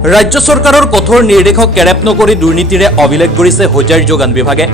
ৰাজ্য চৰকাৰৰ কঠোৰ নিৰ্দেশক কেৰেপ নকৰি দুৰ্নীতিৰে অভিলেখ গঢ়িছে হোজাইৰ যোগান বিভাগে।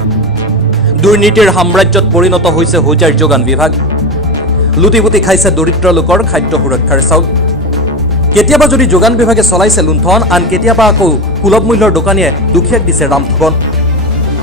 দুৰ্নীতিৰ সাম্ৰাজ্যত পৰিণত হৈছে হোজাইৰ যোগান বিভাগ। লুটিপুটি খাইছে দৰিদ্ৰ লোকৰ খাদ্য সুৰক্ষাৰ চাউল। কেতিয়াবা যদি যোগান বিভাগে চলাইছে লুণ্ঠন, আন কেতিয়াবা আকৌ সুলভ মূল্যৰ দোকানীয়ে দুখীয়াক দিছে ৰামঠগন।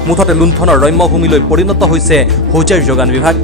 মুঠতে লুণ্ঠনৰ ৰম্যভূমিলৈ পৰিণত হৈছে হোজাইৰ যোগান বিভাগ।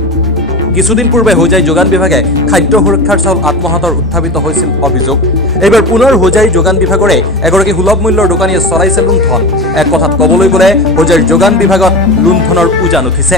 কিছুদিন পূৰ্বে হোজাই যোগান বিভাগে খাদ্য সুৰক্ষাৰ চাউল আত্মহাতৰ উত্থাপিত হৈছিল অভিযোগ। এইবাৰ পুনৰ হোজাইৰ যোগান বিভাগৰে এগৰাকী সুলভ মূল্যৰ দোকানীয়ে চলাইছে লুণ্ঠন। এক কথাত ক'বলৈ গ'লে হোজাইৰ যোগান বিভাগত লুণ্ঠনৰ উজান উঠিছে।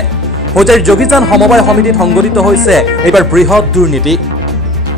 হোজাইৰ যোগীজান সমবায় সমিতিত সংঘটিত হৈছে এইবাৰ বৃহৎ দুৰ্নীতি।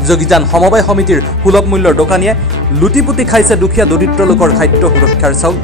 যোগীজান সমবায় সমিতিৰ সুলভ মূল্যৰ দোকানীয়ে লুটিপুটি খাইছে দুখীয়া দৰিদ্ৰ লোকৰ খাদ্য সুৰক্ষাৰ চাউল।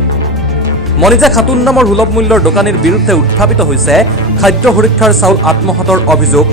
মনিজা খাতুন নামৰ সুলভ মূল্যৰ দোকানীৰ বিৰুদ্ধে উত্থাপিত হৈছে খাদ্য সুৰক্ষাৰ চাউল আত্মহাতৰ অভিযোগ।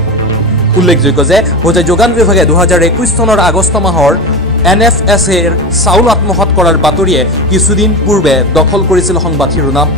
উল্লেখযোগ্য যে হোজাই যোগান বিভাগে 2021 চনৰ আগষ্ট মাহৰ NFSAৰ চাউল আত্মহাত কৰাৰ বাতৰিয়ে কিছুদিন পূৰ্বে দখল কৰিছিল সংবাদ শিৰোনাম।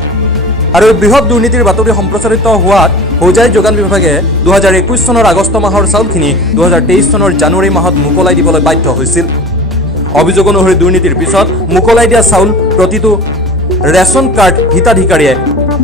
আৰু বৃহৎ দুৰ্নীতিৰ বাতৰি সম্প্ৰচাৰিত হোৱাত হোজাই যোগান বিভাগে 2021 চনৰ আগষ্ট মাহৰ চাউলখিনি 2023 চনৰ জানুৱাৰী মাহত মোকলাই দিবলৈ বাধ্য হৈছিল। অভিযোগ অনুসৰি দুৰ্নীতিৰ পিছত মোকলাই দিয়া চাউল প্ৰতিটো ৰেচন কাৰ্ড হিতাধিকাৰীয়ে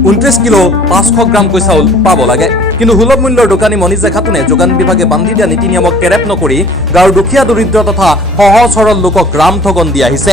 29 কিলো 500 গ্ৰামকৈ চাউল পাব লাগে। কিন্তু সুলভ মূল্যৰ দোকানী মনিজা খাতুনে যোগান বিভাগে বান্ধি দিয়া নীতি নিয়মক কেৰেপ নকৰি গাঁৱৰ দুখীয়া দৰিদ্ৰ তথা সহজ সৰল লোকক ৰামঠগন দি আহিছে।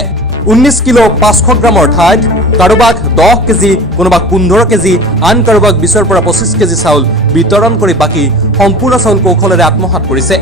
19 কিলো 500 গ্ৰামৰ ঠাইত কাৰোবাক 10 কেজি, কোনোবাক 15 কেজি, আন কাৰোবাক 20ৰ পৰা 25 কেজি চাউল বিতৰণ কৰি বাকী সম্পূৰ্ণ চাউল কৌশলেৰে আত্মহাত কৰিছে।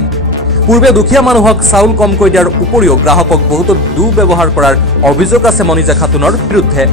পূৰ্বে দুখীয়া মানুহক চাউল কমকৈ দিয়াৰ উপৰিও গ্ৰাহকক বহুতো দুৰ্ব্যৱহাৰ কৰাৰ অভিযোগ আছে মনিজা খাতুনৰ বিৰুদ্ধে।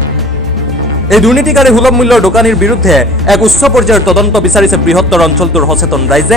এই দুৰ্নীতিকাৰী সুলভ মূল্যৰ দোকানীৰ বিৰুদ্ধে এক উচ্চ পৰ্যায়ৰ তদন্ত বিচাৰিছে বৃহত্তৰ অঞ্চলটোৰ সচেতন ৰাইজে।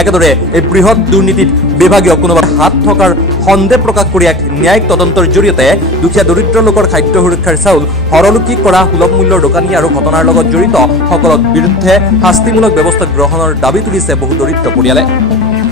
একেদৰে এই বৃহৎ দুৰ্নীতিত বিভাগীয় কোনোবাৰ হাত থকাৰ সন্দেহ প্ৰকাশ কৰি এক ন্যায়িক তদন্তৰ জৰিয়তে দুখীয়া দৰিদ্ৰ লোকৰ খাদ্য সুৰক্ষাৰ চাউল হৰলুকি কৰা সুলভ মূল্যৰ দোকানী আৰু ঘটনাৰ লগত জড়িত সকলৰ বিৰুদ্ধে শাস্তিমূলক ব্যৱস্থা গ্ৰহণৰ দাবী তুলিছে বহু দৰিদ্ৰ পৰিয়ালে।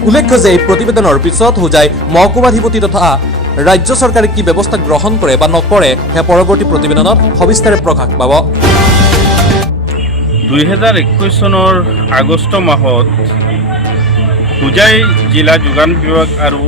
উল্লেখ্য যে এই প্ৰতিবেদনৰ পিছত হোজাই মহকুমাধিপতি তথা ৰাজ্য চৰকাৰে কি ব্যৱস্থা গ্ৰহণ কৰে বা নকৰে সেয়া পৰৱৰ্তী প্ৰতিবেদনত সবিস্তাৰে প্ৰকাশ পাব। 2021 চনৰ আগষ্ট মাহত হোজাই জিলা যোগান বিভাগ আৰু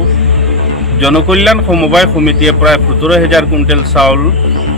জনকল্যাণ সমবায় সমিতিয়ে প্ৰায় 17,000 কুইণ্টেল চাউল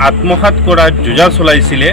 আত্মসাৎ কৰাৰ যোজা চলাইছিলে।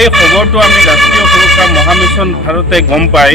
এই খবৰটো আমি ৰাষ্ট্ৰীয় সুৰক্ষা মহামিছন ভাৰতে গম পাই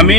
আমি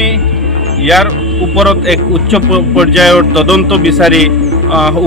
ইয়াৰ ওপৰত এক উচ্চ পৰ্যায়ৰ তদন্ত বিচাৰি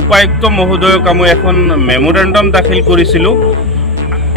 উপায়ুক্ত মহোদয়ক আমি এখন মেমোৰেণ্ডাম দাখিল কৰিছিলোঁ।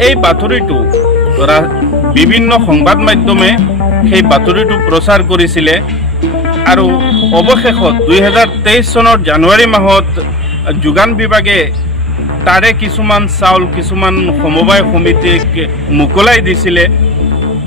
এই বাতৰিটো বিভিন্ন সংবাদ মাধ্যমে সেই বাতৰিটো প্ৰচাৰ কৰিছিলে আৰু অৱশেষত 2023 চনৰ জানুৱাৰী মাহত যোগান বিভাগে তাৰে কিছুমান চাউল কিছুমান সমবায় সমিতিক মোকলাই দিছিলে।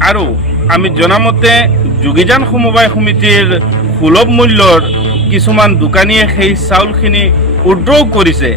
আৰু আমি জনামতে যোগীজান সমবায় সমিতিৰ সুলভ মূল্যৰ কিছুমান দোকানীয়ে সেই চাউলখিনি উইথড্ৰ কৰিছে।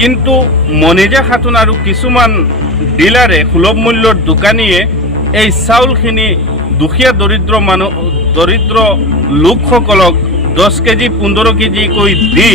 কিন্তু মনিজা খাতুন আৰু কিছুমান ডিলাৰে সুলভ মূল্যৰ দোকানীয়ে এই চাউলখিনি দুখীয়া দৰিদ্ৰ লোকসকলক 10 কেজি 15 কেজিকৈ দি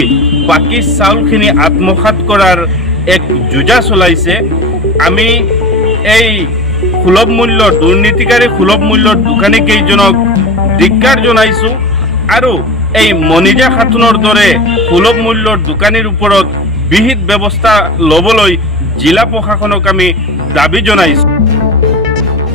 বাকী চাউলখিনি আত্মসাৎ কৰাৰ এক যোজা চলাইছে। আমি এই সুলভ মূল্যৰ দুৰ্নীতিকাৰী সুলভ মূল্যৰ দোকানী কেইজনক ধিক্কাৰ জনাইছোঁ আৰু এই মনিজা খাতুনৰ দৰে সুলভ মূল্যৰ দোকানীৰ ওপৰত বিহিত ব্যৱস্থা ল'বলৈ জিলা প্ৰশাসনক আমি দাবী জনাইছোঁ।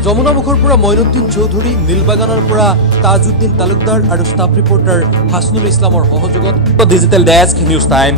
যমুনামুখৰ পৰা মইনুদ্দিন চৌধুৰী, নীলবাগানৰ পৰা তাজউদ্দিন তালুকদাৰ আৰু ষ্টাফ ৰিপৰ্টাৰ হাছনুল ইছলামৰ সহযোগত ডিজিটেল ডেস্ক নিউজ টাইম।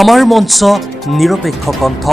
আমাৰ মঞ্চ নিৰপেক্ষ কণ্ঠ।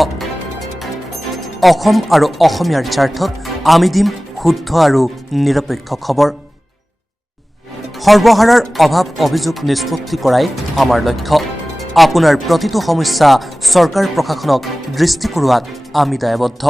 অসম আৰু অসমীয়াৰ স্বাৰ্থত আমি দিম শুদ্ধ আৰু নিৰপেক্ষ খবৰ। সৰ্বহাৰাৰ অভাৱ অভিযোগ নিষ্পত্তি কৰাই আমাৰ লক্ষ্য। আপোনাৰ প্ৰতিটো সমস্যা চৰকাৰ প্ৰশাসনক দৃষ্টি কৰোৱাত আমি দায়বদ্ধ।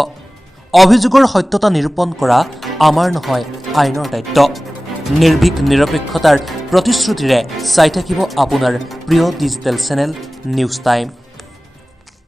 অভিযোগৰ সত্যতা নিৰূপণ কৰা আমাৰ নহয়, আইনৰ দায়িত্ব। নিৰ্ভীক নিৰপেক্ষতাৰ প্ৰতিশ্ৰুতিৰে চাই থাকিব আপোনাৰ প্ৰিয় ডিজিটেল চেনেল নিউজ টাইম।